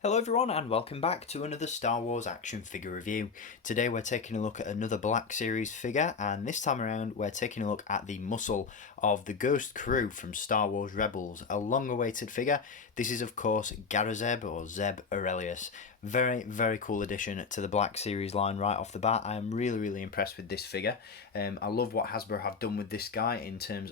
Hello everyone and welcome back to another Star Wars action figure review. Today we're taking a look at another Black Series figure, and this time around we're taking a look at the muscle of the Ghost Crew from Star Wars Rebels, a long awaited figure. This is of course Garazeb or Zeb Orrelios. Very cool addition to the Black Series line right off the bat. I am really impressed with this figure. I love what Hasbro have done with this guy in terms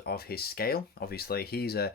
of his scale. Obviously he's a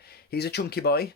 chunky boy.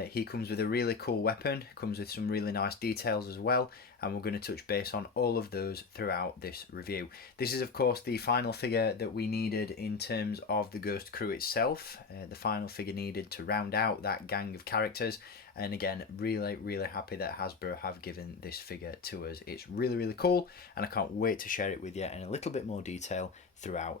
He comes with a really cool weapon, comes with some really nice details as well, and we're going to touch base on all of those throughout this review. This is of course the final figure that we needed in terms of the Ghost Crew itself, the final figure needed to round out that gang of characters, and again really happy that Hasbro have given this figure to us. It's really cool, and I can't wait to share it with you in a little bit more detail throughout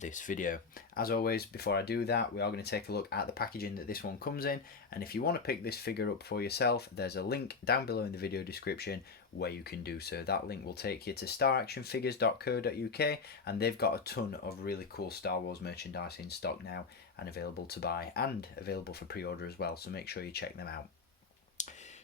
this video. As always, before I do that, we are going to take a look at the packaging that this one comes in, and if you want to pick this figure up for yourself, there's a link down below in the video description where you can do so. That link will take you to staractionfigures.co.uk, and they've got a ton of really cool Star Wars merchandise in stock now and available to buy and available for pre-order as well, so make sure you check them out.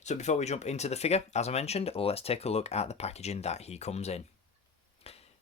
So before we jump into the figure, as I mentioned, let's take a look at the packaging that he comes in.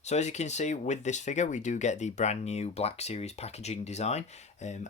So as you can see with this figure, we do get the brand new Black Series packaging design,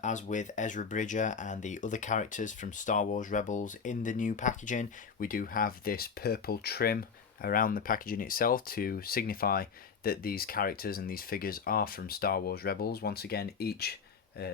as with Ezra Bridger and the other characters from Star Wars Rebels in the new packaging. We do have this purple trim around the packaging itself to signify that these characters and these figures are from Star Wars Rebels. Once again, each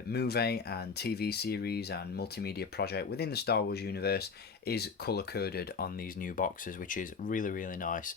movie and TV series and multimedia project within the Star Wars universe is colour coded on these new boxes, which is really nice.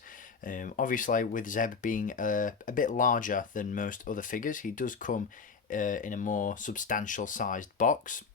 Obviously, with Zeb being a bit larger than most other figures, he does come in a more substantial sized box.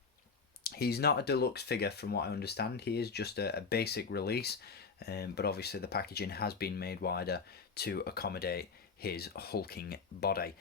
He's not a deluxe figure from what I understand. He is just a basic release, but obviously the packaging has been made wider to accommodate his hulking body.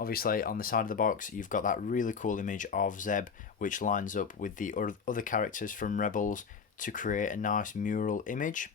Obviously on the side of the box you've got that really cool image of Zeb, which lines up with the other characters from Rebels to create a nice mural image.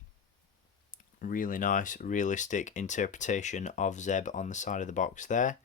Really nice realistic interpretation of Zeb on the side of the box there,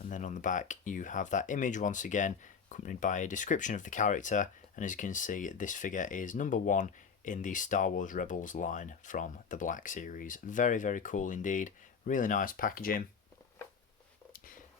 and then on the back you have that image once again accompanied by a description of the character, and as you can see this figure is number 1 in the Star Wars Rebels line from the Black Series. Very cool indeed. Really nice packaging,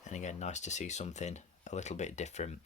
and again nice to see something a little bit different.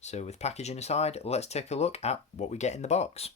So with packaging aside, let's take a look at what we get in the box.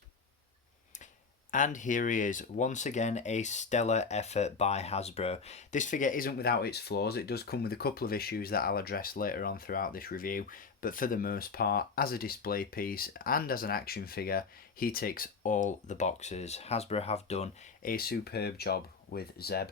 And here he is, once again a stellar effort by Hasbro. This figure isn't without its flaws. It does come with a couple of issues that I'll address later on throughout this review, but for the most part, as a display piece and as an action figure, he ticks all the boxes. Hasbro have done a superb job with Zeb.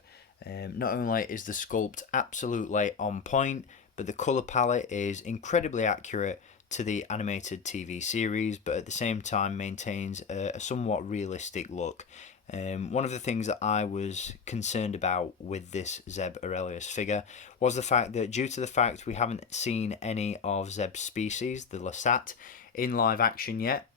Not only is the sculpt absolutely on point, but the colour palette is incredibly accurate to the animated TV series, but at the same time maintains a somewhat realistic look. One of the things that I was concerned about with this Zeb Orrelios figure was the fact that due to the fact we haven't seen any of Zeb's species, the Lasat, in live action yet,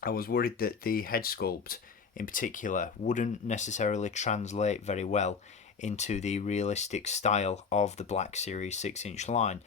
I was worried that the head sculpt in particular wouldn't necessarily translate very well into the realistic style of the Black Series 6-inch line.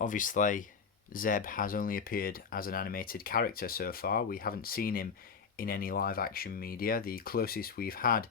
Obviously Zeb has only appeared as an animated character so far. We haven't seen him in any live action media. The closest we've had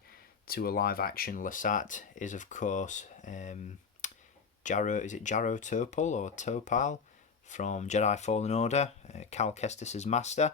to a live action Lasat is of course Jaro Topal or Topal from Jedi Fallen Order, Cal Kestis's master.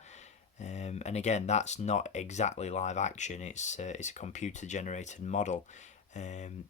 And again, that's not exactly live action. It's a computer generated model.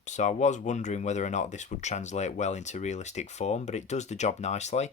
So I was wondering whether or not this would translate well into realistic form, but it does the job nicely.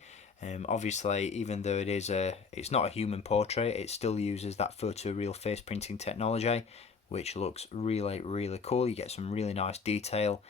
Obviously, even though it's not a human portrait, it still uses that photoreal face printing technology, which looks really cool. You get some really nice detail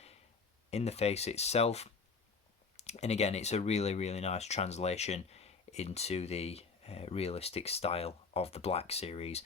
in the face itself, and again, it's a really nice translation into the realistic style of the Black Series.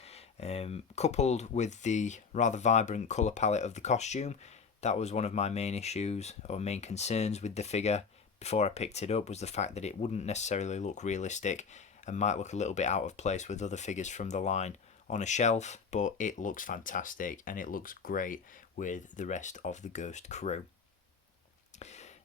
Coupled with the rather vibrant colour palette of the costume, that was one of my main issues or main concerns with the figure before I picked it up, was the fact that it wouldn't necessarily look realistic and might look a little bit out of place with other figures from the line on a shelf, but it looks fantastic and it looks great with the rest of the Ghost Crew.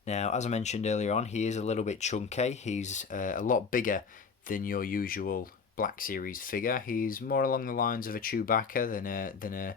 Now, as I mentioned earlier on, he is a little bit chunky. He's a lot bigger than your usual Black Series figure. He's more along the lines of a Chewbacca than a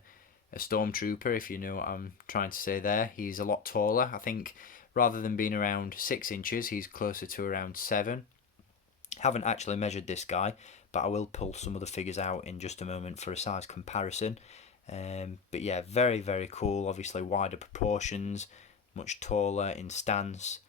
stormtrooper, if you know what I'm trying to say there. He's a lot taller. I think rather than being around 6 inches, he's closer to around 7. Haven't actually measured this guy, but I will pull some of the figures out in just a moment for a size comparison. But yeah, very, very cool. Obviously wider proportions, much taller in stance,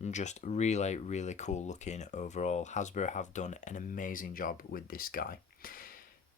and just really, really cool looking overall. Hasbro have done an amazing job with this guy.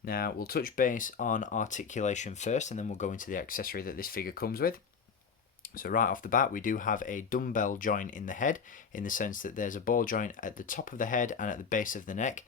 Now we'll touch base on articulation first, and then we'll go into the accessory that this figure comes with. So right off the bat, we do have a dumbbell joint in the head, in the sense that there's a ball joint at the top of the head and at the base of the neck.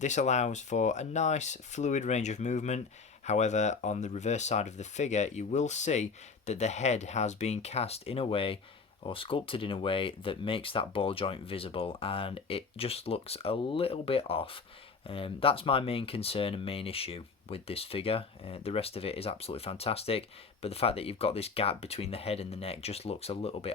This allows for a nice fluid range of movement. However, on the reverse side of the figure, you will see that the head has been cast in a way, or sculpted in a way, that makes that ball joint visible, and it just looks a little bit off. That's my main concern and main issue with this figure. The rest of it is absolutely fantastic, but the fact that you've got this gap between the head and the neck just looks a little bit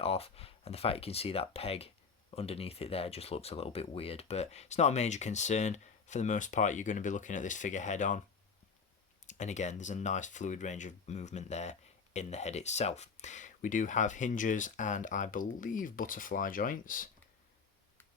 off, and the fact you can see that peg underneath it there just looks a little bit weird. But it's not a major concern. For the most part, you're going to be looking at this figure head on, and again, there's a nice fluid range of movement there in the head itself. We do have hinges and I believe butterfly joints.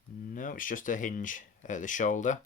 No, it's just a hinge at the shoulder,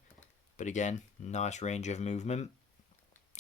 but again, nice range of movement.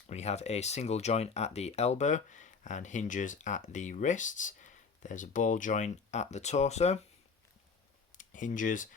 We have a single joint at the elbow and hinges at the wrists. There's a ball joint at the torso, hinges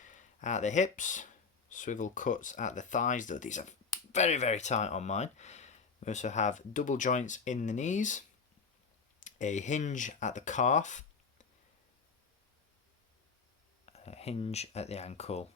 at the hips, swivel cuts at the thighs, though these are very, very tight on mine. We also have double joints in the knees, a hinge at the calf, a hinge at the ankle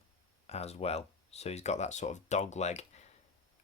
as well. So he's got that sort of dog leg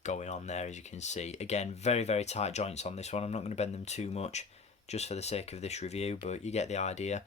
going on there, as you can see. Again, very, very tight joints on this one. I'm not going to bend them too much just for the sake of this review, but you get the idea.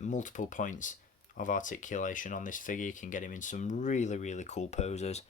Multiple points of articulation on this figure. You can get him in some really, really cool poses.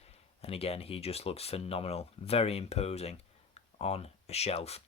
And again, he just looks phenomenal. Very imposing on a shelf.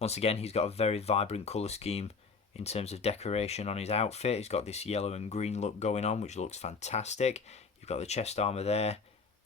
Once again, he's got a very vibrant colour scheme in terms of decoration on his outfit. He's got this yellow and green look going on, which looks fantastic. You've got the chest armour there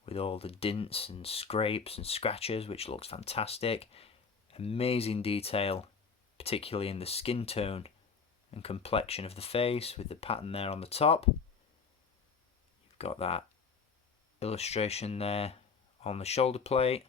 with all the dints and scrapes and scratches, which looks fantastic. Amazing detail, particularly in the skin tone and complexion of the face, with the pattern there on the top. You've got that illustration there on the shoulder plate.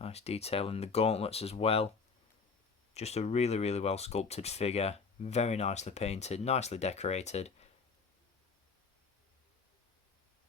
Nice detail in the gauntlets as well. Just a really, really well sculpted figure. Very nicely painted, nicely decorated.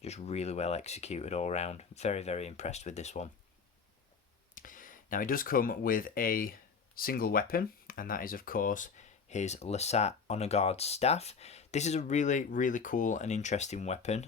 Just really well executed all around. Very, very impressed with this one. Now he does come with a single weapon, and that is of course his Lasat Honor Guard staff. This is a really, really cool and interesting weapon.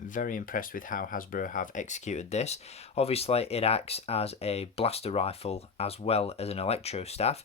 Very impressed with how Hasbro have executed this. Obviously it acts as a blaster rifle as well as an electro staff.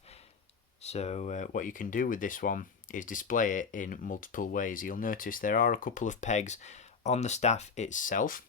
So what you can do with this one is display it in multiple ways. You'll notice there are a couple of pegs on the staff itself,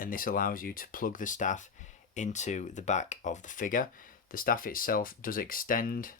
and this allows you to plug the staff into the back of the figure. The staff itself does extend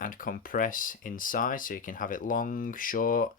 and compress in size, so you can have it long, short.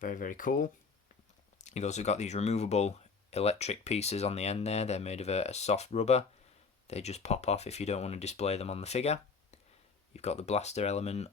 Very, very cool. You've also got these removable electric pieces on the end there. They're made of a soft rubber. They just pop off if you don't want to display them on the figure. You've got the blaster element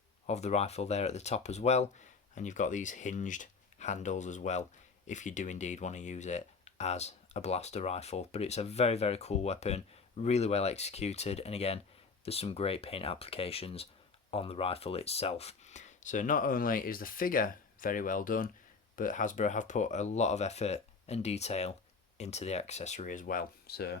of the rifle there at the top as well, and you've got these hinged handles as well if you do indeed want to use it as a blaster rifle. But it's a very, very cool weapon, really well executed, and again, there's some great paint applications on the rifle itself. So not only is the figure very well done, but Hasbro have put a lot of effort and detail into the accessory as well. So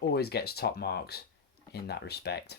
always gets top marks in that respect.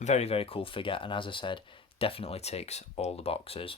Very, very cool figure, and as I said, definitely ticks all the boxes.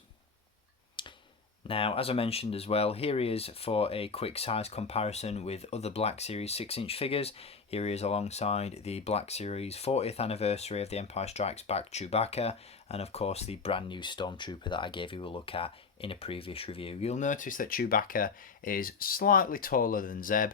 Now, as I mentioned as well, here he is for a quick size comparison with other Black Series 6-inch figures. Here he is alongside the Black Series 40th anniversary of The Empire Strikes Back Chewbacca, and of course the brand new Stormtrooper that I gave you a look at in a previous review. You'll notice that Chewbacca is slightly taller than Zeb,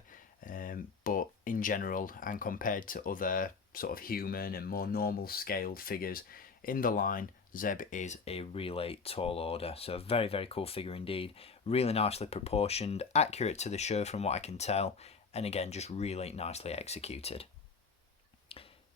but in general, and compared to other sort of human and more normal scaled figures in the line, Zeb is a really tall order. So a very, very cool figure indeed. Really nicely proportioned, accurate to the show from what I can tell, and again, just really nicely executed.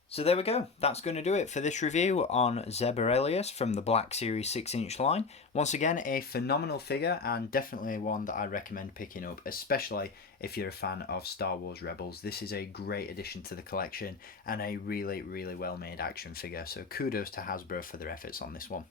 So there we go, that's going to do it for this review on Zeb Orrelios from the Black Series 6-inch line. Once again, a phenomenal figure and definitely one that I recommend picking up, especially if you're a fan of Star Wars Rebels. This is a great addition to the collection and a really, really well made action figure, so kudos to Hasbro for their efforts on this one.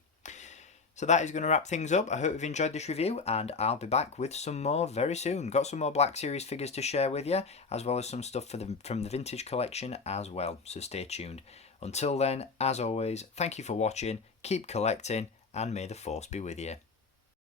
So that is going to wrap things up. I hope you've enjoyed this review, and I'll be back with some more very soon. Got some more Black Series figures to share with you, as well as some stuff from the vintage collection as well, so stay tuned. Until then, as always, thank you for watching, keep collecting, and may the Force be with you.